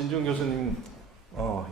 진중 교수님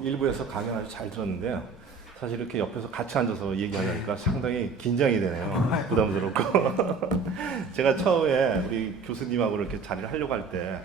일부에서 강연 아주 잘 들었는데요. 사실 이렇게 옆에서 같이 앉아서 얘기하려니까 상당히 긴장이 되네요. 부담스럽고. 제가 처음에 우리 교수님하고 이렇게 자리를 하려고 할 때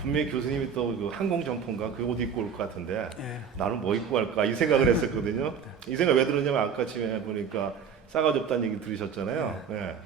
분명히 교수님이 또 그 항공점퍼인가 그 옷 입고 올 것 같은데 나는 뭐 입고 갈까 이 생각을 했었거든요. 이 생각 왜 들었냐면 아까 아침에 보니까 싸가지 없다는 얘기 들으셨잖아요. 네.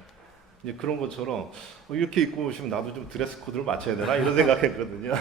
이제 그런 것처럼 이렇게 입고 오시면 나도 좀 드레스 코드를 맞춰야 되나 이런 생각했거든요.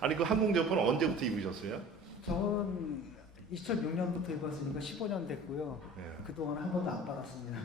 아니 그 항공점퍼는 언제부터 입으셨어요? 전 2006년부터 입었으니까 15년 됐고요. 그동안 한 번도 안 빨았습니다.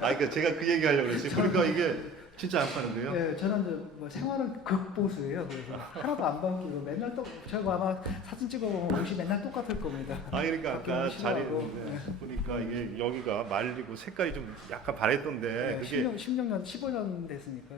그러니까 제가 그 얘기 하려고 그랬어요. 그러니까 이게 진짜 안 빠는데요? 네, 저는 이제 뭐 생활은 극보수예요. 그래서 하나도 안 바뀌고 맨날 제가 아마 사진 찍어보면 옷이 맨날 똑같을 겁니다. 그러니까 아까 자리 네. 보니까 이게 여기가 말리고 색깔이 좀 약간 바랬던데 네, 그게 16년, 15년 됐으니까.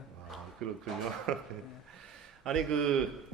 그렇군요. 아니 그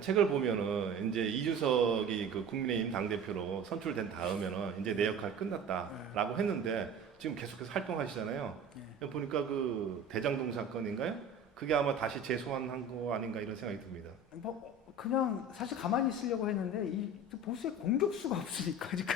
책을 보면은 이제 이준석이 그 국민의힘 당대표로 선출된 다음에는 이제 내 역할 끝났다라고 했는데 지금 계속해서 활동하시잖아요. 보니까 그 대장동 사건인가요? 그게 아마 다시 재소환한 거 아닌가 이런 생각이 듭니다. 뭐 그냥 사실 가만히 있으려고 했는데 이 보수의 공격수가 없으니까 지금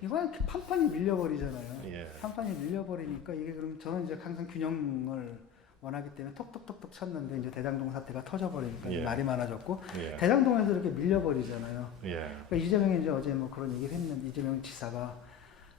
이거 판판이 밀려버리잖아요. 판판이 밀려버리니까 이게 그럼 저는 이제 항상 균형을 원하기 때문에 톡톡톡톡 쳤는데 이제 대장동 사태가 터져버리니까 말이 많아졌고 대장동에서 이렇게 밀려버리잖아요. 그러니까 이재명이 이제 어제 뭐 그런 얘기를 했는데 이재명 지사가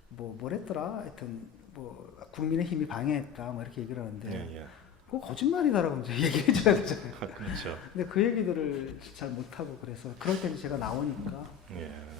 뭐랬더라 하여튼 뭐 국민의힘이 방해했다 뭐 이렇게 얘기를 하는데 그거 거짓말이다라고 이제 얘기해 줘야 되잖아요. 그렇죠. 근데 그 얘기들을 잘 못하고 그래서 그럴 때는 제가 나오니까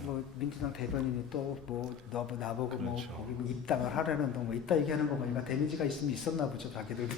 뭐 민주당 대변인이 또 뭐 나보고 그렇죠. 뭐 거기 뭐 입당을 하려는 뭐 이따 얘기하는 거 보니까 데미지가 있으면 있었나 보죠 자기들도.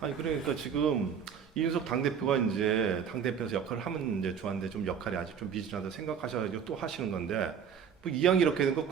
아니 그러니까 지금 이준석 당대표가 이제 당대표에서 역할을 하면 이제 좋았는데 좀 역할이 아직 좀 미진하다 생각하셔가지고 또 하시는 건데 뭐 이왕 이렇게 된 거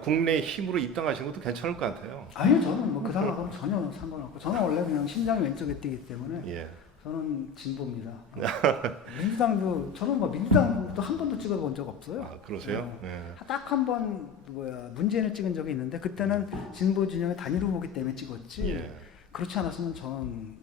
국민의힘으로 입당하시는 것도 괜찮을 것 같아요. 아니요 저는 뭐 그 상황하고는 전혀 상관없고 저는 원래 그냥 심장이 왼쪽에 뛰기 때문에 저는 진보입니다. 민주당도 저는 뭐 민주당도 한 번도 찍어본 적 없어요. 그러세요? 딱 한 번 문재인을 찍은 적이 있는데 그때는 진보 진영의 단일 후보기 때문에 찍었지. 그렇지 않았으면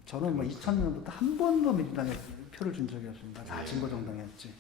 저는 뭐 2000년부터 한 번도 민주당에 표를 준 적이 없습니다. 다 진보 정당이었지.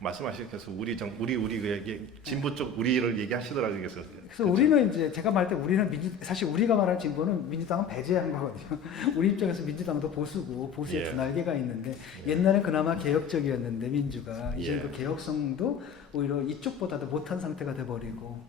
말씀하시면서 우리 그 얘기 진보 쪽 우리를 얘기하시더라고요. 그래서 우리는 이제 제가 말할 때 우리는 사실 우리가 말할 진보는 민주당은 배제한 거거든요. 우리 입장에서 민주당도 보수고 보수의 두 날개가 있는데 옛날에 그나마 개혁적이었는데 민주가 이제 그 개혁성도 오히려 이쪽보다도 못한 상태가 돼버리고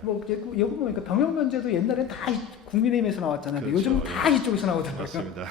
뭐 여기 보니까 병역면제도 옛날에 다 국민의힘에서 나왔잖아요. 그렇죠. 요즘 다 이쪽에서 나오더라고요. 맞습니다.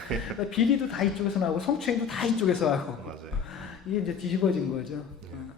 비리도 다 이쪽에서 나오고 성추행도 다 이쪽에서 하고 맞아요. 이게 이제 뒤집어진 거죠.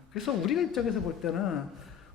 그래서 우리가 입장에서 볼 때는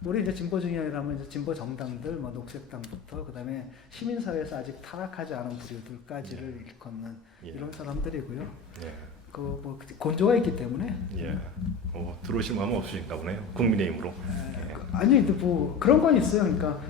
우리 이제 진보 중이라면 이제 진보 정당들, 뭐 녹색당부터 그다음에 시민사회에서 아직 타락하지 않은 부류들까지를 일컫는 이런 사람들이고요. 그 뭐 곤조가 있기 때문에. 들어오실 마음 없으신가 보네요. 국민의힘으로. 아니, 뭐 그런 건 있어요. 그러니까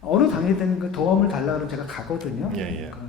어느 당이든 그 도움을 달라고 제가 가거든요. 그러니까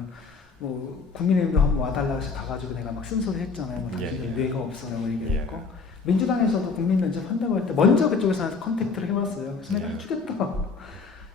뭐 국민의힘도 한번 와달라고 해서 가가지고 내가 막 쓴소리 했잖아요. 뭐 당신이 뇌가 없어라고 얘기했고 민주당에서도 국민 면접 한다고 할 때 먼저 그쪽에서 컨택트를 해봤어요. 그래서 내가 해주겠다.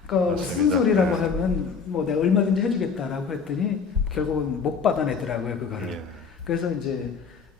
그러니까 쓴소리라고 하면 뭐 내가 얼마든지 해주겠다라고 했더니 결국은 못 받아내더라고요 그거를. 그래서 이제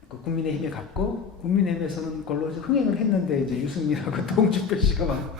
그 국민의힘에 갔고 국민의힘에서는 그걸로 흥행을 했는데 이제 유승민하고 홍준표 씨가 막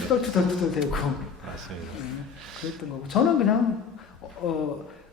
투덜투덜 대고 맞습니다. 그랬던 거고 저는 그냥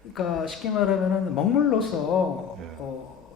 그러니까 쉽게 말하면은 먹물로서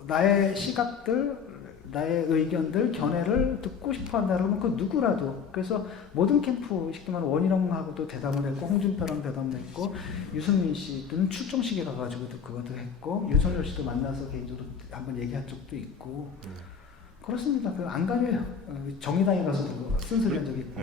나의 시각들, 나의 의견들, 견해를 듣고 싶어 한다면 그 누구라도 그래서 모든 캠프 쉽게 말하면 원희룡하고도 대담을 했고 홍준표랑 대담을 했고 유승민 씨는 출정식에 가가지고도 그것도 했고 윤석열 씨도 만나서 개인적으로 한번 얘기한 적도 있고 그렇습니다. 안 가려요. 정의당에 가서도 쓴소리한 적이 있고.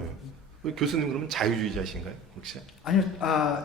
교수님 그러면 자유주의자신가요 혹시? 아니요.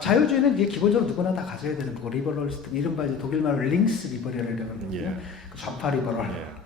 자유주의는 이게 기본적으로 누구나 다 가져야 되는 거고 리버럴리스트 이른바 이제 독일말로 링스 리버럴이라고 하거든요. 좌파 리버럴.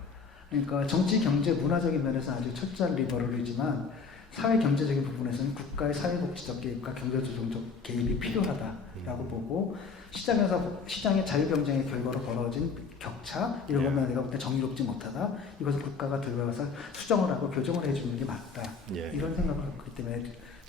그러니까 정치, 경제, 문화적인 면에서 아주 철저한 리버럴이지만 사회 경제적인 부분에서는 국가의 사회복지적 개입과 경제조정적 개입이 필요하다라고 보고 시장의 자유경쟁의 결과로 벌어진 격차 이런 것만 내가 볼 때 정의롭지 못하다 이것을 국가가 들어가서 수정을 하고 교정을 해주는 게 맞다 이런 생각을 하기 때문에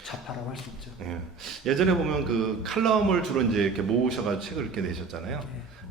좌파라고 할 수 있죠. 예전에 보면 그 칼럼을 주로 이제 이렇게 모으셔가지고 책을 이렇게 내셨잖아요.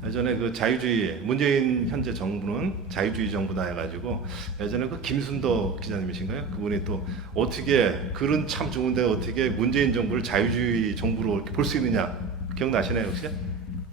예전에 그 자유주의, 문재인 현재 정부는 자유주의 정부다 해가지고 예전에 그 김순덕 기자님이신가요? 그분이 또 어떻게 글은 참 좋은데 어떻게 문재인 정부를 자유주의 정부로 이렇게 볼 수 있느냐 기억나시나요 혹시?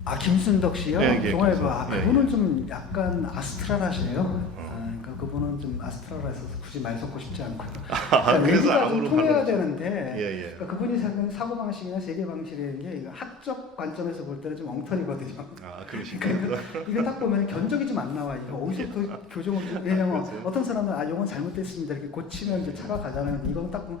아 김순덕 씨요? 예, 예, 종합 김순덕. 그분은 예. 좀 약간 아스트랄하시네요. 그러니까 그분은 좀 아스트랄해서 굳이 말 섞고 싶지 않고요. 아, 그래서 얘기가 좀 아무로 통해야 발언- 되는데 예, 예. 그러니까 그분이 사고 방식이나 세계 방식이라는 게 이거 학적 관점에서 볼 때는 좀 엉터리거든요. 아 그러신가요? 이거 딱 보면 견적이 좀 안 나와. 이거 어디서부터 교정을 왜냐면 그렇죠. 어떤 사람은 아 이건 잘못됐습니다 이렇게 고치면 이제 차가 가잖아요. 이건 딱 보면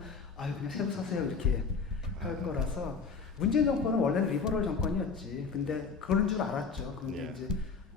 아 그냥 새로 사세요 이렇게 할 거라서 문재인 정권은 원래는 리버럴 정권이었지. 근데 그런 줄 알았죠. 그런데 예. 이제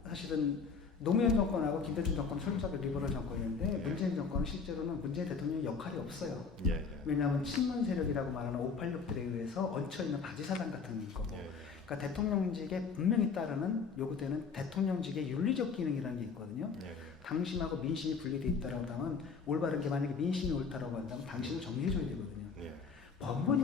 사실은 노무현 정권하고 김대중 정권은 철저하게 리버럴 정권이었는데 예. 문재인 정권은 실제로는 문재인 대통령의 역할이 없어요. 예, 예. 왜냐하면 친문 세력이라고 말하는 586들에 의해서 얹혀있는 바지사장 같은 거고 예. 그러니까 대통령직에 분명히 따르는 요구되는 대통령직의 윤리적 기능이라는 게 있거든요. 예. 당심하고 민심이 분리돼 있다라고 하면 올바른 게 만약에 민심이 옳다라고 한다면 당신을 정리해줘야 되거든요. 예. 번번이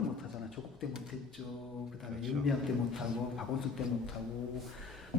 못하잖아. 조국 때 못했죠. 그다음에 그렇죠. 윤미향 때 못하고 박원순 때 못하고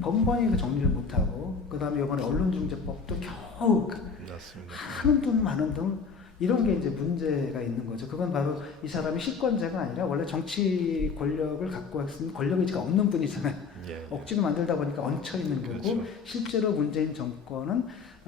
번번이 그 정리를 못하고 그다음에 이번에 언론중재법도 겨우 맞습니다. 하는 돈 많은 돈 이런 게 이제 문제가 있는 거죠. 그건 바로 이 사람이 실권자가 아니라 원래 정치 권력을 갖고 있으면 권력 의지가 없는 분이잖아요. 예. 억지로 만들다 보니까 얹혀 있는 거고 그렇죠. 실제로 문재인 정권은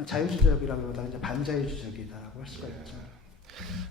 자유주적이라기보다는 이제 반자유주적이다라고 할 수가 있죠.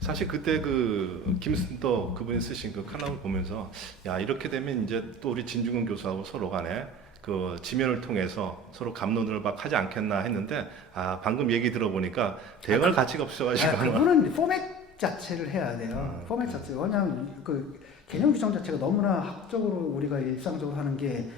사실 그때 그 김순덕 그분이 쓰신 그 칼럼을 보면서 야 이렇게 되면 이제 또 우리 진중근 교수하고 서로 간에 그 지면을 통해서 서로 갑론을 막 하지 않겠나 했는데 아 방금 얘기 들어보니까 대응할 가치가 없어가지고 그거는 포맷 자체를 해야 돼요. 포맷 자체가 왜냐하면 그 개념 규정 자체가 너무나 학적으로 우리가 일상적으로 하는 게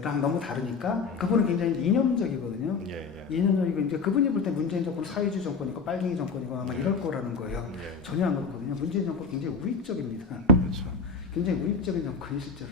랑 너무 다르니까 그분은 굉장히 이념적이거든요. 예, 예. 이념적이고 이제 그분이 볼 때 문재인 정권 사회주의 정권이고 빨갱이 정권이고 아마 이럴 거라는 거예요. 예. 전혀 안 그렇거든요. 문재인 정권 굉장히 우익적입니다. 그렇죠. 굉장히 우익적인 정권이 실제로.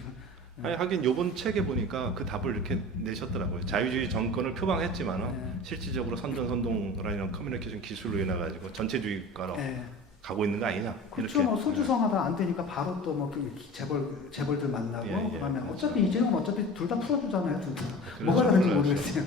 아니 하긴 요번 책에 보니까 그 답을 이렇게 내셨더라고요. 자유주의 정권을 표방했지만은 네. 실질적으로 선전선동이라는 커뮤니케이션 기술로 인해 가지고 전체주의가로 네. 가고 있는 거 아니냐. 그렇죠. 이렇게. 뭐 소주성하다 안 되니까 바로 또 뭐 재벌들 만나고 예, 예. 그다음에 그렇죠. 어차피 이재용은 어차피 둘 다 풀어주잖아요. 둘 다. 그렇죠. 뭐가 다른지 그렇죠. 모르겠어요.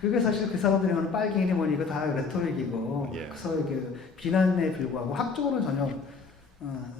그게 사실 그 사람들이 하는 빨갱이니 뭐니 이거 다 레토릭이고 예. 그래서 그 비난에 불구하고 학적으로는 전혀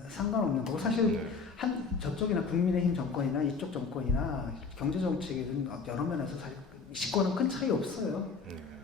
상관없는 거고 사실 네. 한 저쪽이나 국민의힘 정권이나 이쪽 정권이나 경제 정책이든 여러 면에서 사실 시권은 큰 차이 없어요.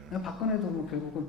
그냥 박근혜도 뭐 결국은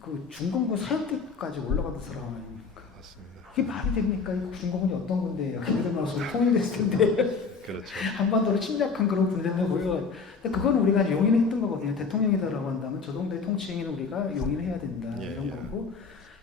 그 중공군 사형대까지 올라가던 사람 아닙니까? 맞습니다. 그게 말이 됩니까? 이 중공군이 어떤 건데 걔네들 나와서 통일됐을 텐데 그렇죠. 한반도를 침략한 그런 군대인데 보여. 근데 그건 우리가 용인했던 거거든요. 대통령이다라고 한다면 조동대 통치행위는 우리가 용인해야 된다 예, 이런 예. 거고.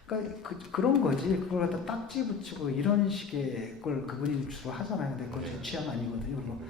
그러니까 그런 거지. 그걸 갖다 딱지 붙이고 이런 식의 걸 그분이 주로 하잖아요. 근데 그건 제 취향 아니거든요. 그리고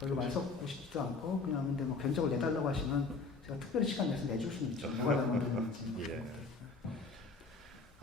별로 말 섞고 싶지도 않고 그냥 근데 뭐 견적을 내달라고 하시면 제가 특별히 시간 내서 내줄 수는 있죠. 뭐가 잘못됐는지. 예.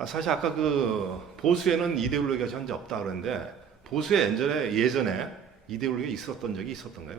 사실 아까 그 보수에는 이데올로기가 현재 없다 그러는데 보수에 예전에 이데올로기가 있었던 적이 있었던가요?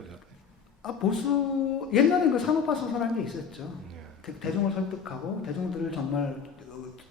아 보수 옛날에 그 산업화 소설한 게 있었죠. 예. 대중을 설득하고 대중들을 정말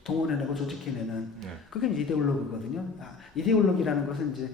동원해내고 조직해내는 그게 이제 이데올로기거든요. 이데올로기라는 것은 이제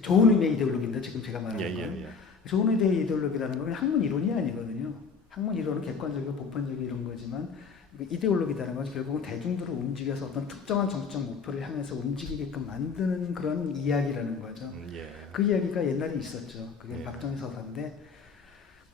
좋은 의미의 이데올로기인데 지금 제가 말하는 예, 건 예, 예. 좋은 의미의 이데올로기라는 건 학문 이론이 아니거든요. 학문 이론은 객관적이고 보편적인 이런 거지만 그 이데올로기라는 것은 결국은 대중들을 움직여서 어떤 특정한 정치적 목표를 향해서 움직이게끔 만드는 그런 이야기라는 거죠. 예. 그 이야기가 옛날에 있었죠. 그게 예. 박정희 서사인데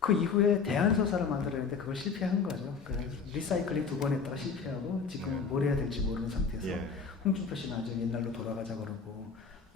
그 이후에 대안서사를 만들었는데 그걸 실패한 거죠. 그래서 리사이클링 2번 했다가 실패하고 지금 뭘 해야 될지 모르는 상태에서 예. 홍준표 씨는 아주 옛날로 돌아가자 그러고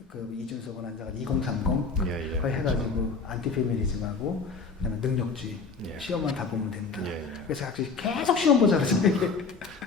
그 이준석은 앉아가 2030 예, 예. 그거 해가지고 안티페미니즘하고 그다음에 능력주의 예. 시험만 다 보면 된다. 예, 예. 그래서 계속 시험 보자 그러잖아요. 이게.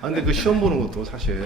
아 근데 그 시험 보는 것도 사실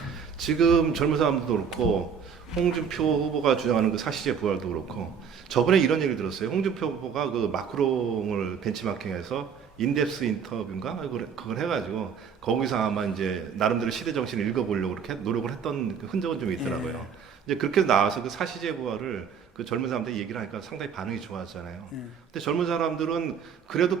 지금 젊은 사람들도 그렇고 홍준표 후보가 주장하는 그 사시제 부활도 그렇고 저번에 이런 얘기를 들었어요. 홍준표 후보가 그 마크롱을 벤치마킹해서 인덱스 인터뷰인가 그걸 해가지고 거기서 아마 이제 나름대로 시대 정신을 읽어보려고 그렇게 노력을 했던 그 흔적은 좀 있더라고요. 예. 이제 그렇게 나와서 그 사시제 부활을 그 젊은 사람들이 얘기를 하니까 상당히 반응이 좋았잖아요. 근데 젊은 사람들은 그래도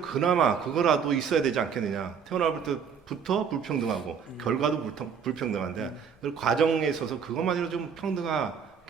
그나마 그거라도 있어야 되지 않겠느냐. 태어날 때부터 불평등하고 결과도 불평등한데 그 과정에 있어서 그것만으로 좀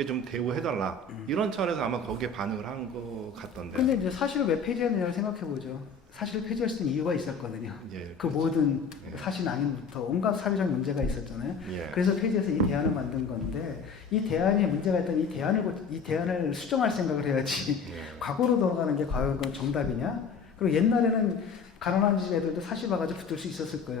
좀 대우해달라 이런 차원에서 아마 거기에 반응을 한 것 같던데. 근데 이제 사실을 왜 폐지했느냐를 생각해 보죠. 사실 폐지할 수 있는 이유가 있었거든요. 예, 그 모든 예. 사실 아닌부터 온갖 사회적 문제가 있었잖아요. 예. 그래서 폐지해서 이 대안을 만든 건데 이 대안에 문제가 있던 이 대안을 수정할 생각을 해야지. 예. 과거로 돌아가는 게 과연 그 정답이냐? 그리고 옛날에는 가난한 집 애들도 사시 봐가지고 붙을 수 있었을 거예요.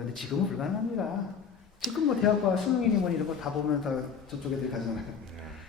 근데 지금은 불가능합니다. 지금 뭐 대학과 수능이니 뭐니 이런 거 다 보면 다 저쪽 애들이 가잖아요.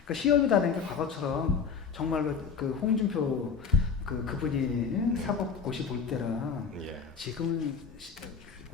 그러니까 시험이라는 게 과거처럼 정말로 그 홍준표 그분이 사법고시 볼 때랑 예. 지금은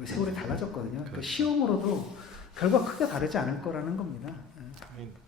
세월이 달라졌거든요. 그러니까 그렇죠. 시험으로도 결과 크게 다르지 않을 거라는 겁니다.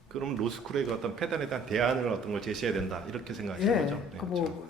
그럼 로스쿨의 그 어떤 패턴에 대한 대안을 어떤 걸 제시해야 된다 이렇게 생각하시는 예, 거죠? 네, 그렇죠.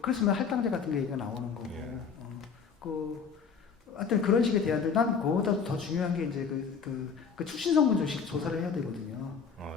그랬으면 할당제 같은 게 얘기가 나오는 거고, 예. 하여튼 그런 식의 대안들, 난 그거보다 더 중요한 게 이제 그 출신 성분 조사를 해야 되거든요.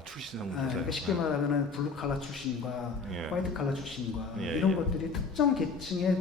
출신 성분 아, 조사. 그러니까 쉽게 말하면은 블루 칼라 출신과 예. 화이트 칼라 출신과 예, 이런 예. 것들이 특정 계층에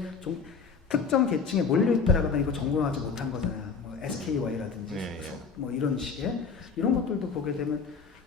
몰려 있다라거나 이거 전공하지 못한 거잖아요. 뭐 SKY라든지 예, 예. 뭐 이런 식의 이런 것들도 보게 되면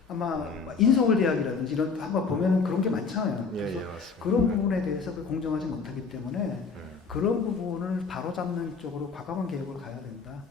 아마 음. 인서울대학이라든지 이런 한번 보면 그런 게 많잖아요. 예, 그래서 예, 맞습니다. 그런 부분에 대해서 공정하지 못하기 때문에 예. 그런 부분을 바로잡는 쪽으로 과감한 개혁을 가야 된다.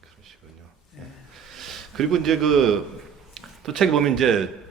그러시군요. 예. 그리고 이제 또 책에 보면 이제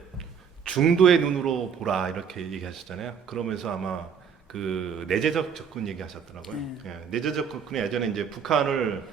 중도의 눈으로 보라 이렇게 얘기하셨잖아요. 그러면서 아마 그 내재적 접근 얘기하셨더라고요. 예, 내재적 접근이 예전에 이제 북한을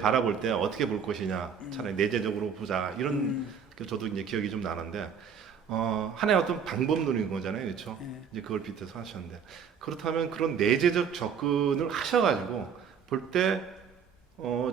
바라볼 때 어떻게 볼 것이냐, 차라리 내재적으로 보자 이런 그 저도 이제 기억이 좀 나는데 하나의 어떤 방법론인 거잖아요, 그렇죠? 이제 그걸 빗대서 하셨는데 그렇다면 그런 내재적 접근을 하셔가지고 볼 때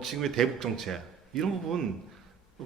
지금의 대북 정책 이런 부분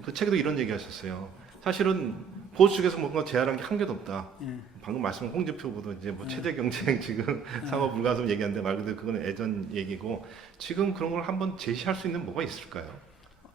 그 책에도 이런 얘기하셨어요. 사실은 보수 측에서 뭔가 제안한 게 한 개도 없다. 방금 말씀한 홍준표 후보도 이제 뭐 체제 경쟁 지금 상호 불가성 얘기하는데 말 그대로 그건 예전 얘기고 지금 그런 걸 한번 제시할 수 있는 뭐가 있을까요?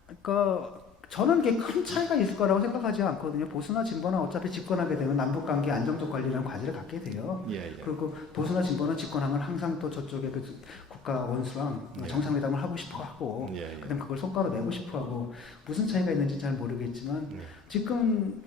그러니까 저는 이게 큰 차이가 있을 거라고 생각하지 않거든요. 보수나 진보는 어차피 집권하게 되면 남북관계 안정적 관리라는 과제를 갖게 돼요. 예, 예. 그리고 보수나 진보는 집권하면 항상 또 저쪽에 그 국가 원수랑 예. 정상회담을 하고 싶어 하고 예, 예. 그다음 그걸 성과로 내고 싶어 하고 무슨 차이가 있는지 잘 모르겠지만 예. 지금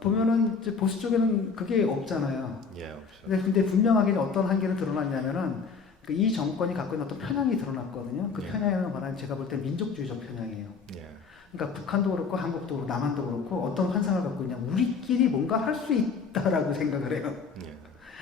보면은 이제 보수 쪽에는 그게 없잖아요. 예, 없죠. 근데 분명하게 어떤 한계는 드러났냐면은 이 정권이 갖고 있는 어떤 편향이 드러났거든요. 그 예. 편향은 말하는 제가 볼 때 민족주의적 편향이에요. 예. 그러니까 북한도 그렇고 한국도 그렇고 남한도 그렇고 어떤 환상을 갖고 있냐, 우리끼리 뭔가 할 수 있다라고 생각을 해요. 예.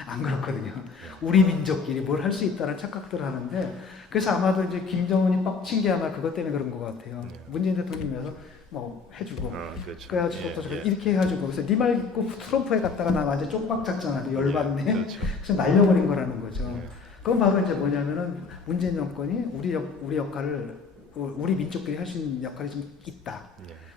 안 그렇거든요. 우리 민족끼리 뭘 할 수 있다는 착각들을 하는데, 그래서 아마도 이제 김정은이 빡친 게 아마 그것 때문에 그런 것 같아요. 네. 문재인 대통령이면서 뭐 해주고, 그렇죠. 그래가지고 예, 또 예. 이렇게 해가지고, 그래서 네 말 듣고 트럼프에 갔다가 나 완전 쪽박 잤잖아. 열받네. 예, 그렇죠. 그래서 날려버린 거라는 거죠. 예. 그건 바로 이제 뭐냐면은 문재인 정권이 우리 역할을 우리 민족끼리 할 수 있는 역할이 좀 있다. 예.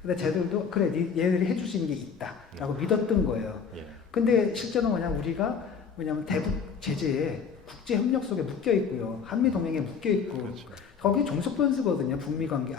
근데 쟤들도 그래 얘들이 해줄 수 있는 게 있다라고 믿었던 거예요. 예. 근데 실제는 뭐냐면 대북 제재에 국제 협력 속에 묶여 있고요. 한미 동맹에 묶여 있고 그렇죠. 거기 종속 변수거든요. 북미 관계,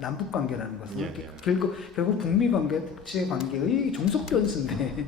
남북 관계라는 것은 예, 예. 결국 북미 관계, 북제 관계의 종속 변수인데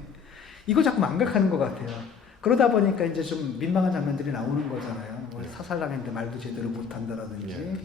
이거 자꾸 망각하는 것 같아요. 그러다 보니까 이제 좀 민망한 장면들이 나오는 거잖아요. 뭐 예. 사살당했는데 말도 제대로 못한다라든지 예.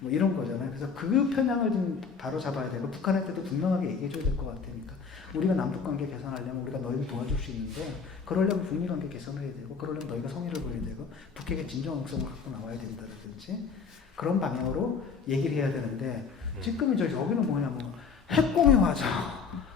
뭐 이런 거잖아요. 그래서 그 편향을 좀 바로 잡아야 되고 북한한테도 분명하게 얘기해줘야 될 것 같으니까 우리가 남북 관계 개선하려면 우리가 너희를 도와줄 수 있는데 그러려면 북미 관계 개선을 해야 되고 그러려면 너희가 성의를 보여야 되고 북핵의 진정성을 갖고 나와야 된다든지 그런 방향으로 얘기를 해야 되는데 지금 이제 여기는 뭐냐면 핵공유하자.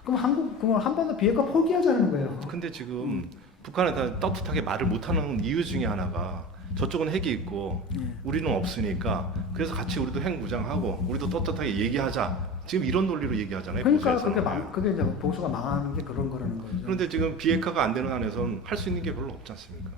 그럼 한 번도 비핵화 포기하자는 거예요. 근데 지금 북한에 떳떳하게 말을 못하는 이유 중에 하나가 저쪽은 핵이 있고 우리는 없으니까 그래서 같이 우리도 핵 무장하고 우리도 떳떳하게 얘기하자. 지금 이런 논리로 얘기하잖아요. 그러니까 보수에서는. 그게 이제 보수가 망하는 게 그런 거라는 거죠. 그런데 지금 비핵화가 안 되는 한에서는 할 수 있는 게 별로 없지 않습니까?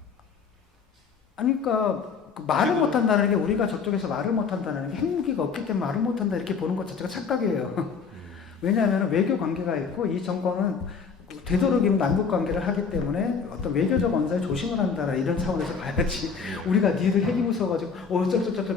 아니 그러니까 말을 못한다는 게 우리가 저쪽에서 말을 못한다는 게 핵무기가 없기 때문에 말을 못한다 이렇게 보는 것 자체가 착각이에요. 왜냐하면 외교 관계가 있고 이 정권은 되도록이면 남북 관계를 하기 때문에 어떤 외교적 언사에 조심을 한다라 이런 차원에서 봐야지 우리가 니들 핵이 무서워가지고 어쩌저쩌저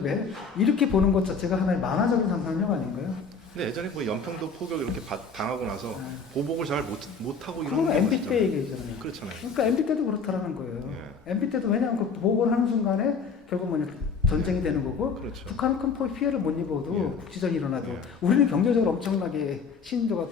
이렇게 보는 것 자체가 하나의 만화적인 상상력 아닌가요? 근데 예전에 뭐 연평도 포격 이렇게 당하고 나서 보복을 잘 못하고 이런 그건 거 MB 때 있잖아요. 얘기잖아요. 그렇잖아요. 그러니까 MB 때도 그렇다라는 거예요. 예. MB 때도 왜냐하면 그 보복을 하는 순간에 결국 뭐냐 전쟁이 되는 거고 그렇죠. 북한은 큰 피해를 못 입어도 예. 국지전이 일어나도 예. 우리는 경제적으로 엄청나게 신인도가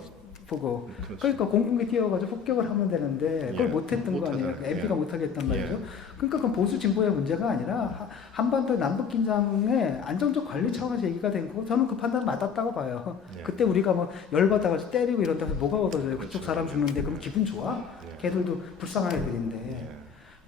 보고. 그렇죠. 그러니까 공군기 띄워가지고 폭격을 하면 되는데 그걸 예, 못했던 거 아니에요. 못하잖아요. MP가 예. 못하겠단 말이죠. 예. 그러니까 그건 보수 진보의 문제가 아니라 한반도 남북 긴장의 안정적 관리 차원에서 얘기가 된 거고 저는 그 판단 맞았다고 봐요. 예. 그때 우리가 뭐 열받아가지고 때리고 이런다고 뭐가 얻어져요. 그쪽 그렇죠. 사람 죽는데 그럼 기분 좋아? 예. 걔들도 불쌍한 애들인데. 예.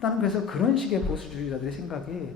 나는 그래서 그런 식의 보수주의자들의 생각이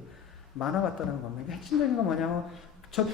많아갔다는 겁니다. 핵심적인 건 뭐냐면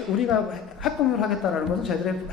우리가 핵공유를 하겠다라는 것은 저희들의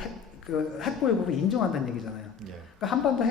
핵보유국을 인정한다는 얘기잖아요. 예. 그러니까 한반도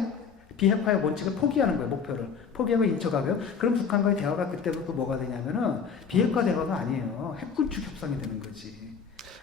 비핵화의 원칙을 포기하는 거예요. 목표를 포기하고 인척하고요. 그럼 북한과의 대화가 그때부터 뭐가 되냐면은 비핵화 대화가 아니에요. 핵군축 협상이 되는 거지.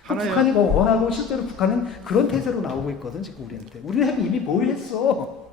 북한이 뭐 원하고 실제로 북한은 그런 태세로 나오고 있거든 지금 우리한테. 우리는 핵 이미 보유했어.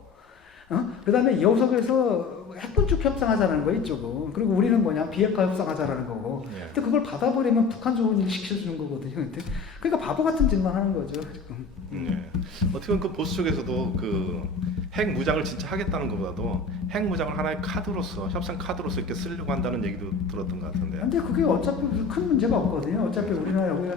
그 다음에 여석에서 핵군축 협상하자는 거 이쪽은. 그리고 우리는 뭐냐 비핵화 협상하자라는 거고. 예. 근데 그걸 받아버리면 북한 좋은 일 시켜주는 거거든요. 근데 그러니까 바보 같은 짓만 하는 거죠 지금. 예. 어떻게 보면 그 보수 쪽에서도 그 핵 무장을 진짜 하겠다는 것보다도 핵 무장을 하나의 카드로서 협상 카드로서 이렇게 쓰려고 한다는 얘기도 들었던 것 같은데. 근데 그게 어차피 큰 문제가 없거든요. 어차피 우리나라 여기가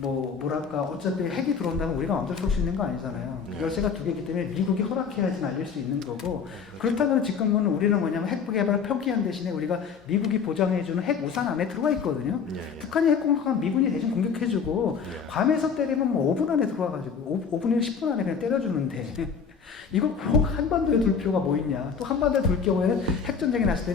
뭐랄까 어차피 핵이 들어온다면 우리가 마음대로 쏠 수 있는 거 아니잖아요. 네. 열쇠가 두 개이기 때문에 미국이 허락해야지 날릴 수 있는 거고. 그렇죠. 그렇다면 지금은 우리는 뭐냐면 핵 개발을 표기한 대신에 우리가 미국이 보장해주는 핵 우산 안에 들어와 있거든요. 예. 예. 북한이 핵 공격하면 미군이 대신 공격해주고 예. 밤에서 때리면 뭐 5분 안에 들어와가지고 5분이나 10분 안에 그냥 때려주는데 이거 꼭 한반도에 둘 필요가 뭐 있냐. 또 한반도에 둘 경우에는 핵전쟁이 났을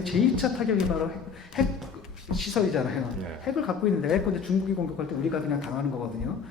때 제2차 타격이 바로 핵 시설이잖아요. 예. 핵을 갖고 있는데 근데 중국이 공격할 때 우리가 그냥 당하는 거거든요.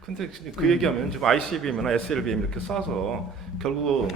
근데 그 얘기하면 지금 ICBM이나 SLBM 이렇게 쏴서 결국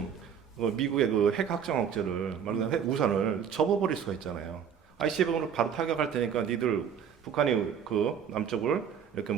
미국의 그 핵 확장 억제를 말 그대로 핵 우산을 접어버릴 수가 있잖아요. ICBM으로 바로 타격할 테니까 니들 북한이 그 남쪽을 이렇게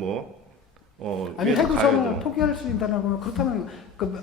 아니 위에서 핵우산을 가해도 포기할 수 있다라고 하면 그렇다면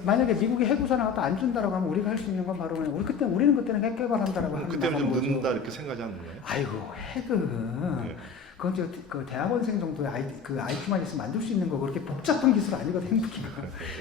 만약에 미국이 핵우산을 갖다 안 준다라고 하면 우리가 할 수 있는 건 바로 우리는 그때는 핵 개발한다라고 하면 그때는 좀 나가는 늦는다 거죠. 이렇게 생각하지 않는 거예요? 아이고 핵은 예. 그건 그 대학원생 정도의 IQ만 있으면 만들 수 있는 거고 그렇게 복잡한 기술 아니거든 핵무기가.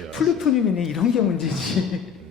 예. 플루토늄이니 이런 게 문제지.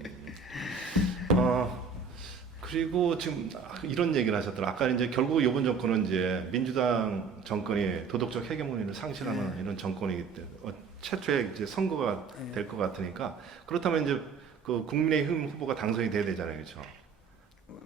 그리고 지금 이런 얘기를 하셨더라. 아까 이제 결국 이번 정권은 이제 민주당 정권이 도덕적 헤게모니를 상실하는 이런 정권이기 때문에 최초의 이제 선거가 될 것 같으니까 그렇다면 이제 그 국민의힘 후보가 당선이 돼야 되잖아요, 그렇죠?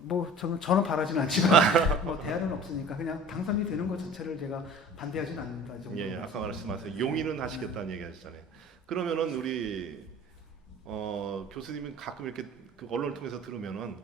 뭐 저는 바라진 않지만 뭐 대안은 없으니까 그냥 당선이 되는 것 자체를 제가 반대하진 않는다. 예, 아까 말씀하신 용인은 하시겠다는 얘기 하셨잖아요. 그러면은 우리 교수님은 가끔 이렇게 그 언론을 통해서 들으면은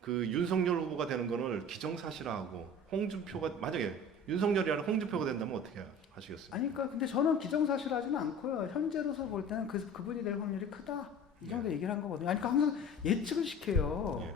그 윤석열 후보가 되는 거를 기정사실화하고 홍준표가 만약에 윤석열이 아니라 홍준표가 된다면 어떻게 하시겠어요? 아니 그러니까 근데 저는 기정사실하지는 않고요. 현재로서 볼 때는 그분이 될 확률이 크다. 이 정도 얘기를 한 거거든요. 아니 그러니까 항상 예측을 시켜요. 예.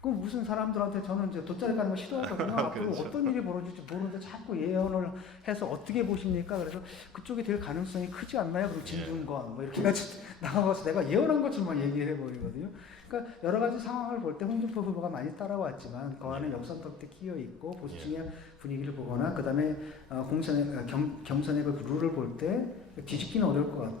그 무슨 사람들한테 저는 이제 돗자리 까는 거 싫어하거든요. 앞으로 그렇죠. 어떤 일이 벌어질지 모르는데 자꾸 예언을 해서 어떻게 보십니까? 그래서 그쪽이 될 가능성이 크지 않나요? 그럼 진중권 뭐 이렇게 같이 나가서 내가 예언한 것처럼 얘기를 해버리거든요. 그러니까 여러 가지 상황을 볼 때 홍준표 후보가 많이 따라왔지만 그 안에 역선택도 끼어 있고 보수층의 분위기를 보거나 그 다음에 경선의 그 룰을 볼 때 뒤집기는 어려울 것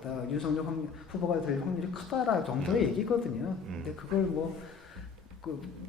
같다. 윤석열 후보가 될 확률이 크다라 정도의 얘기거든요. 근데 그걸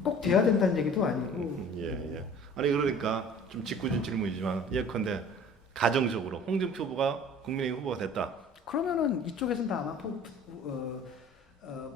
꼭 돼야 된다는 얘기도 아니고. 예. 아니 그러니까 좀 짓궂은 질문이지만 예컨대 가정적으로 홍준표 후보가 국민의힘 후보가 됐다. 그러면은 이쪽에서는 다 아마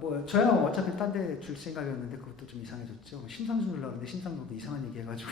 뭐 저야 어차피 딴 데 줄 생각이었는데 그것도 좀 이상해졌죠. 심상정 주려고 했는데 심상정도 이상한 얘기 해가지고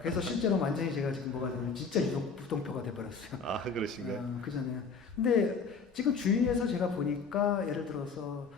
그래서 실제로 완전히 제가 지금 뭐가 되면 진짜 부동표가 돼버렸어요. 아 그러신가요? 그전에. 근데 지금 주위에서 제가 보니까 예를 들어서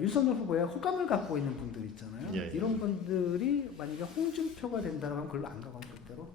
윤석열 후보에 호감을 갖고 있는 분들 있잖아요. 예. 이런 분들이 만약에 홍준표가 된다고 하면 별로 안 가고 절대로.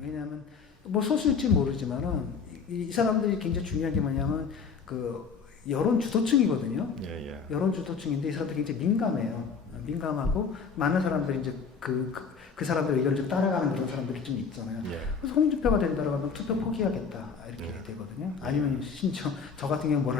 왜냐하면 뭐 소수일지 모르지만은 이 사람들이 굉장히 중요한 게 뭐냐면 그 여론 주도층이거든요. 예. 여론 주도층인데 이 사람들이 굉장히 민감해요. 민감하고 많은 사람들이 이제 그 사람들 의견을 좀 따라가는 그런 사람들이 좀 있잖아요. 예. 그래서 홍준표가 된다고 하면 투표 포기하겠다 이렇게 되거든요. 아니면 심지어 저 같은 경우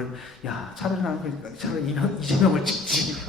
차라리 나는 차라리 이재명을 찍지.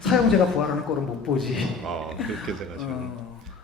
사형제가 부활하는 꼴은 못 보지. 그렇게 생각하시는.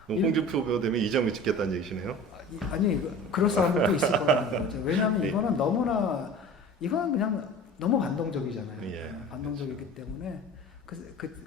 홍준표 후보가 되면 이재명을 찍겠다는 얘기시네요. 아니 그럴 사람들도 있을 거라는 거죠. 왜냐하면 네. 이거는 그냥 너무 반동적이잖아요. 예. 반동적이기 때문에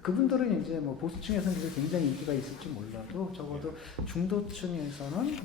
그분들은 이제 뭐 보수층에서는 굉장히 인기가 있을지 몰라도 적어도 중도층에서는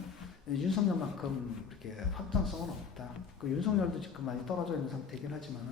윤석열만큼 이렇게 확장성은 없다. 그 윤석열도 지금 많이 떨어져 있는 상태이긴 하지만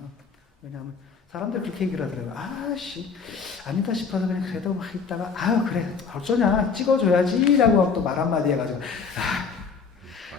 왜냐하면 사람들 그렇게 얘기를 하더라고요. 아씨 아니다 싶어서 그냥 그래도 막 있다가 아유 그래 어쩌냐 찍어줘야지라고 또 말 한마디 해가지고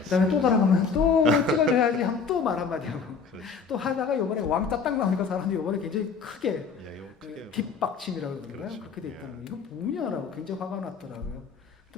그다음에 또 돌아가면 또 찍어줘야지 하면 또 말 한마디 하고 그렇죠. 또 하다가 요번에 왕따 딱 나오니까 사람들이 요번에 굉장히 크게 예, 이거 크게 뒷박침이라고 그러나요? 그렇죠. 그렇게 됐다는 예. 거예요. 이거 뭐냐라고 굉장히 화가 났더라고요.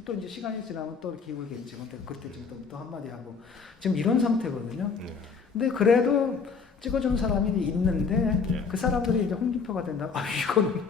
또 이제 시간이 지나면 또 기울겠지. 그때쯤 또 한마디 하고 지금 이런 상태거든요. 예. 근데 그래도 찍어준 사람이 있는데 예. 그 사람들이 이제 홍준표가 된다. 아 이거는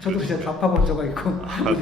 저도 이제 답합본 적이 있고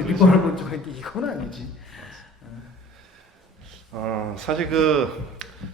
리본을 본 적이 있는데 이건 아니지. 사실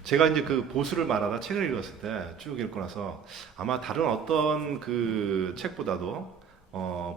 제가 이제 그 보수를 말하다 책을 읽었을 때 쭉 읽고 나서 아마 다른 어떤 그 책보다도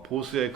보수의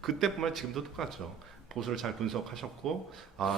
그때뿐만 지금도 똑같죠. 보수를 잘 분석하셨고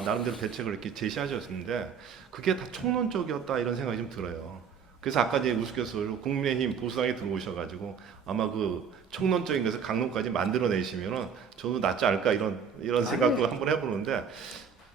나름대로 대책을 이렇게 제시하셨는데 그게 다 총론적이었다 이런 생각이 좀 들어요. 그래서 아까 이제 우스갯소리로 국민의힘 보수당에 들어오셔가지고 아마 그 총론적인 것을 강론까지 만들어내시면은 저도 낫지 않을까 이런 생각도 한번 해보는데.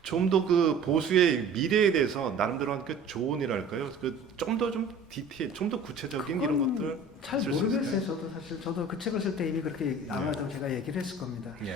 좀 더 그 보수의 미래에 대해서 나름대로 한 그 조언이랄까요? 좀 더 좀 디테일, 좀 더 구체적인 이런 것들 잘 모르겠어요. 저도 그 책을 쓸 때 이미 그렇게 아마도 제가 얘기를 했을 겁니다. 예.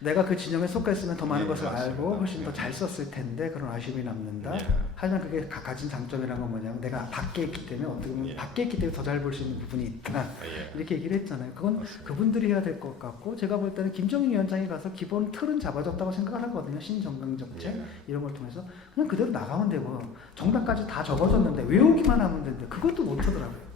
내가 그 진영에 속했으면 더 많은 예, 것을 맞습니다. 알고 훨씬 더 예. 잘 썼을 텐데 그런 아쉬움이 남는다. 예. 하지만 그게 가진 장점이라는 건 뭐냐면 내가 밖에 있기 때문에 어떻게 보면 예. 밖에 있기 때문에 더 잘 볼 수 있는 부분이 있다. 예. 이렇게 얘기를 했잖아요. 그건 맞습니다. 그분들이 해야 될 것 같고 제가 볼 때는 김정인 위원장이 가서 기본 틀은 잡아줬다고 생각을 하거든요. 신정강 정책 예. 이런 걸 통해서 그냥 그대로 나가면 되고 정답까지 다 적어줬는데 외우기만 하면 되는데 그것도 못하더라고요.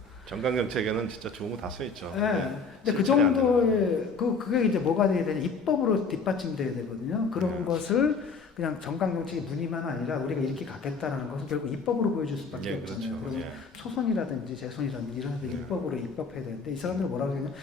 정강정책에는 진짜 좋은 거 다 써있죠. 네. 근데 그 실천이 안 정도의 그게 이제 뭐가 돼야 되냐 입법으로 뒷받침돼야 되거든요. 그런 네. 것을 그냥 정강정책의 문의만 아니라 우리가 이렇게 가겠다라는 것은 결국 입법으로 보여줄 수밖에 예, 없잖아요. 그렇죠. 그러면 예. 초선이라든지 재선이라든지 이런 데 네. 입법으로 입법해야 되는데 이 사람들은 뭐라고 하냐면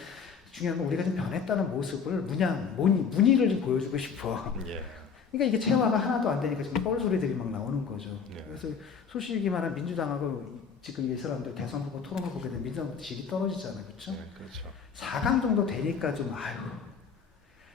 중요한 건 우리가 좀 변했다는 모습을 문의를 좀 보여주고 싶어. 예. 그러니까 이게 체화가 하나도 안 되니까 지금 뻘소리들이 막 나오는 거죠. 네. 그래서 솔직히 말하면 민주당하고 지금 이 사람들 대선 후보 토론을 보게 되면 민주당부터 질이 떨어지잖아요. 그렇죠? 예, 그렇죠. 4강 정도 되니까 좀 아유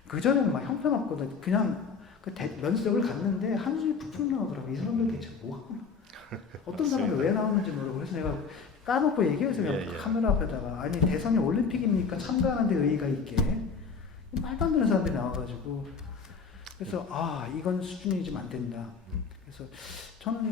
그전에는 막 형편없거든. 그냥 면접을 갔는데 한숨이 푹푹 나오더라고. 이 사람들 대체 뭐 하구나. 어떤 사람들 왜 나오는지 모르고 그래서 내가 까놓고 얘기해서 그냥 예, 예. 카메라 앞에다가 아니 대선이 올림픽입니까 참가하는데 의의가 있게 말도 안 되는 사람들이 나와가지고 그래서 이건 수준이 좀 안 된다. 그래서 저는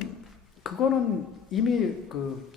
그거는 이미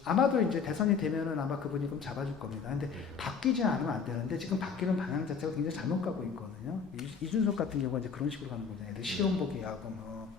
아마도 이제 대선이 되면은 아마 그분이 좀 잡아줄 겁니다. 근데 바뀌지 않으면 안 되는데 지금 바뀌는 방향 자체가 굉장히 잘못 가고 있거든요. 이준석 같은 경우가 이제 그런 식으로 가는 거잖아요. 애들 시험 보기 하고 뭐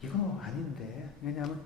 이거 아닌데 왜냐하면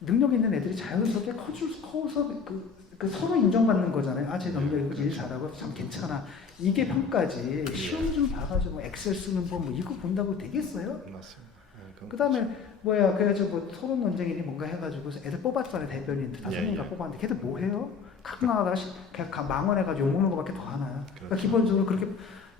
능력 있는 애들이 자연스럽게 커서 그 서로 인정받는 거잖아요. 제 능력 이거 일 잘하고 참 괜찮아. 이게 평가지. 시험 좀 봐가지고 엑셀 쓰는 법 뭐 이거 본다고 되겠어요? 맞습니다. 예, 그 다음에 그래가지고 뭐 토론 논쟁이니 뭔가 해가지고 애들 뽑았잖아요. 대변인들 5명인가 예. 뽑았는데 걔들 뭐 해요? 가끔 나가다가 그냥 망언해가지고 욕먹는 거밖에 더 하나요? 그러니까 그렇죠. 기본적으로 그렇게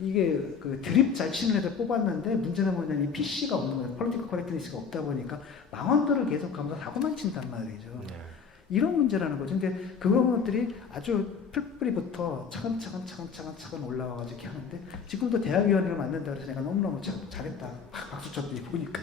이게 드립 잘 치는 애들 뽑았는데 문제는 뭐냐면 이 PC가 없는 거예요. 폴리티컬 커렉트니스가 없다 보니까 망언들을 계속하면서 사고만 친단 말이죠. 예. 이런 문제라는 거죠. 근데 그런 것들이 아주 풀뿌리부터 차근차근 올라와가지고 이렇게 하는데 지금도 대학위원회를 만든다 그래서 내가 너무너무 잘했다. 박수 쳤더니 보니까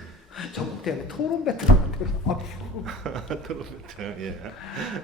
전국 대학에 토론 배틀을 만들어. 토론부터 예.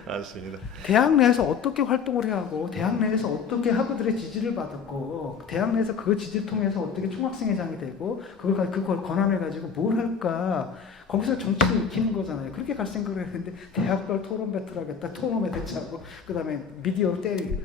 맞습니다. 대학 내에서 어떻게 활동을 해야 하고 대학 내에서 어떻게 학우들의 지지를 받았고 대학 내에서 그 지지를 통해서 어떻게 총학생회장이 되고 그걸 권한을 가지고 뭘 할까 거기서 정치를 익히는 거잖아요. 그렇게 갈 생각을 했는데 대학별 토론 배틀 하겠다. 토론에 대처하고 그 다음에 미디어로 때리고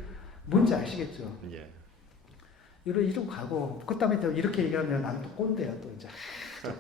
뭔지 아시겠죠? 예. 이러고 가고 그 다음에 또 이렇게 얘기하면 나는 또 꼰대야 또 이제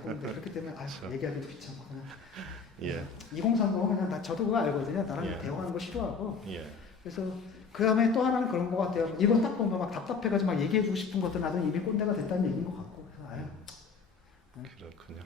꼰대 이렇게 되면 그렇죠. 얘기하기 귀찮고 그냥 예. 2030 그냥 저도 그거 알거든요. 나랑 예. 대화하는 거 싫어하고 예. 그래서 그 다음에 또 하나는 그런 것 같아요. 이거 딱 보면 막 답답해가지고 막 얘기해주고 싶은 것도 나는 이미 꼰대가 됐다는 얘기인 것 같고 그래서 그렇군요.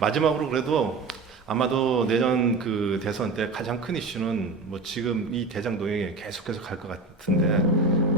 마지막으로 그래도 아마도 내년 그 대선 때 가장 큰 이슈는 뭐 지금 이 대장동에 계속해서 갈 것 같은데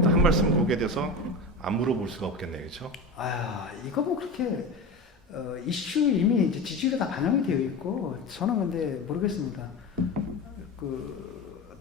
또 한 말씀 거기에 대해서 안 물어볼 수가 없겠네요, 그렇죠? 이거 뭐 그렇게 이슈 이미 이제 지지율에 다 반영이 되어 있고 저는 근데 모르겠습니다.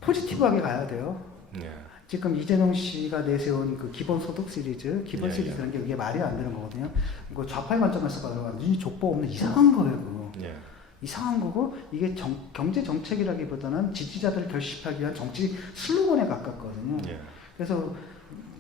포지티브하게 가야 돼요. 예. 지금 이재명 씨가 내세운 그 기본소득 시리즈, 기본 예, 시리즈라는 게 이게 말이 안 되는 거거든요. 이거 좌파의 관점에서 봐도 완전히 족보 없는 이상한 거예요. 그거. 예. 이상한 거고 이게 경제 정책이라기보다는 지지자들을 결집하기 위한 정치 슬로건에 가깝거든요. 예. 그래서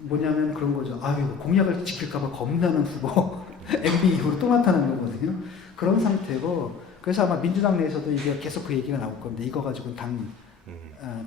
뭐냐면 그런 거죠. 아유 공약을 지킬까봐 겁나는 후보 MB 이후로 또 나타나는 거거든요. 그런 상태고 그래서 아마 민주당 내에서도 이게 계속 그 얘기가 나올 건데 이거 가지고는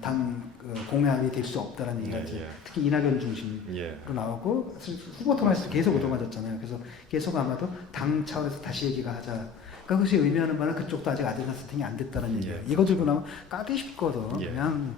당 공약이 될 수 없다라는 얘기가 예. 특히 이낙연 중심으로 예. 나오고 후보 통해서 계속 얻어맞았잖아요. 그래서 계속 아마도 당 차원에서 다시 얘기가 하자. 그것이 의미하는 바는 그쪽도 아직 아젠다 세팅이 안 됐다는 얘기예요. 예. 이거 들고 나면 까기 쉽거든. 예. 그냥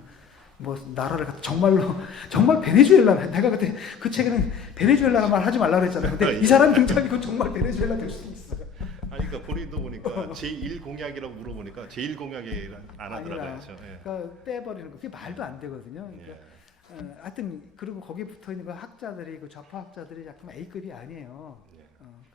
뭐 나라를 정말 베네수엘라 내가 그때 그 책에는 베네수엘라란 말 하지 말라 그랬잖아요. 근데 이 사람 등장이고 정말 베네수엘라 될 수도 있어요. 아니 그러니까 본인도 보니까 제1 공약이라고 물어보니까 제1 공약이 안 하더라고요. 예. 그러니까 빼버리는 거 그게 말도 안 되거든요. 그러니까 예. 하여튼 그리고 거기 붙어 있는 그 학자들이 그 좌파 학자들이 약간 A급이 아니에요. 예.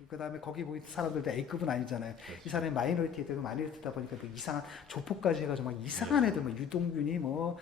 그다음에 거기 보이 사람들도 A급은 아니잖아요. 그렇죠. 이 사람이 마이너리티 되고 마이너리티다 보니까 뭐 이상한 조폭까지 해가지고 막 이상한 애들 뭐 유동균이 뭐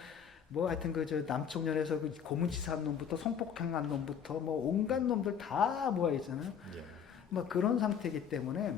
하여튼 그 저 남청년에서 그 고문치사한 놈부터 성폭행한 놈부터 뭐 온갖 놈들 다 모여 있잖아요. 예. 뭐 그런 상태이기 때문에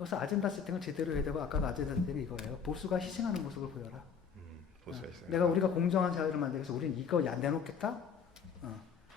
여기서 아젠다 세팅을 제대로 해야 되고 아까 그 아젠다 세팅은 이거예요. 보수가 희생하는 모습을 보여라. 보수가 있어요. 내가 우리가 공정한 사회를 만들기 위해서 우리는 이거 안 내놓겠다.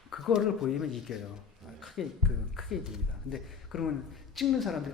그거를 보이면 이겨요. 크게 이깁니다. 근데 그러면 찍는 사람들이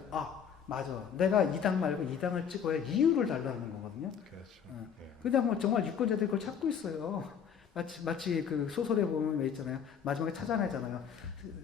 맞아. 내가 이 당 말고 이 당을 찍어야 할 이유를 달라는 거거든요. 그렇죠. 예. 그냥 뭐 정말 유권자들이 그걸 찾고 있어요. 마치 그 소설에 보면 왜 있잖아요. 마지막에 찾아내잖아요.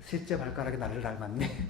셋째 발가락이 나를 닮았네.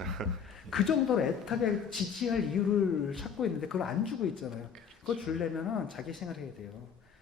그 정도로 애타게 지지할 이유를 찾고 있는데 그걸 안 주고 있잖아요. 그걸 주려면은 자기 생활을 해야 돼요.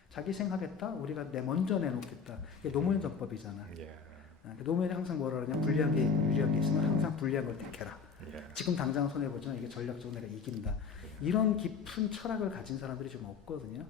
자기 생하겠다. 우리가 먼저 내놓겠다. 이게 노무현 정법이잖아. 예. 노무현이 항상 뭐라 그러냐. 불리한 게 유리한 게 있으면 항상 불리한 걸 택해라. 예. 지금 당장 손해 보지만 이게 전략적으로 내가 이긴다. 이런 깊은 철학을 가진 사람들이 좀 없거든요.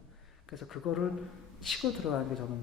그래서 그거를 치고 들어가는 게 저는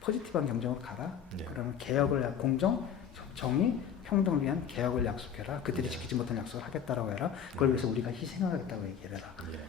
포지티브한 경쟁으로 가라. 예. 그러면 개혁을 공정, 정의, 평등을 위한 개혁을 약속해라. 그들이 지키지 못한 약속을 하겠다라고 해라. 그걸 위해서 우리가 희생하겠다고 얘기해라. 예.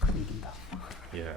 그럼 이긴다. 예.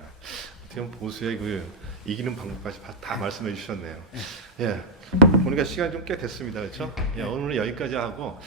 어떻게 보면 보수의 그 이기는 방법까지 다 말씀해 주셨네요. 예. 보니까 시간이 좀 꽤 됐습니다. 그렇죠? 예, 오늘 여기까지 하고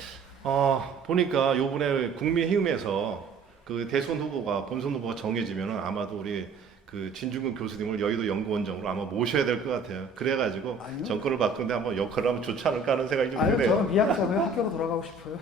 보니까 요번에 국민의힘에서 그 대선 후보가 본선 후보가 정해지면은 아마도 우리 그 진중근 교수님을 여의도 연구원장으로 아마 모셔야 될 것 같아요. 그래가지고 아니요. 정권을 바꾸는데 한번 역할을 하면 좋지 않을까 하는 생각이 좀 아유, 드네요. 저는 미학자고요. 학교로 돌아가고 싶어요.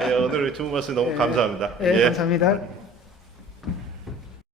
예, 오늘 좋은 말씀 너무 감사합니다. 감사합니다.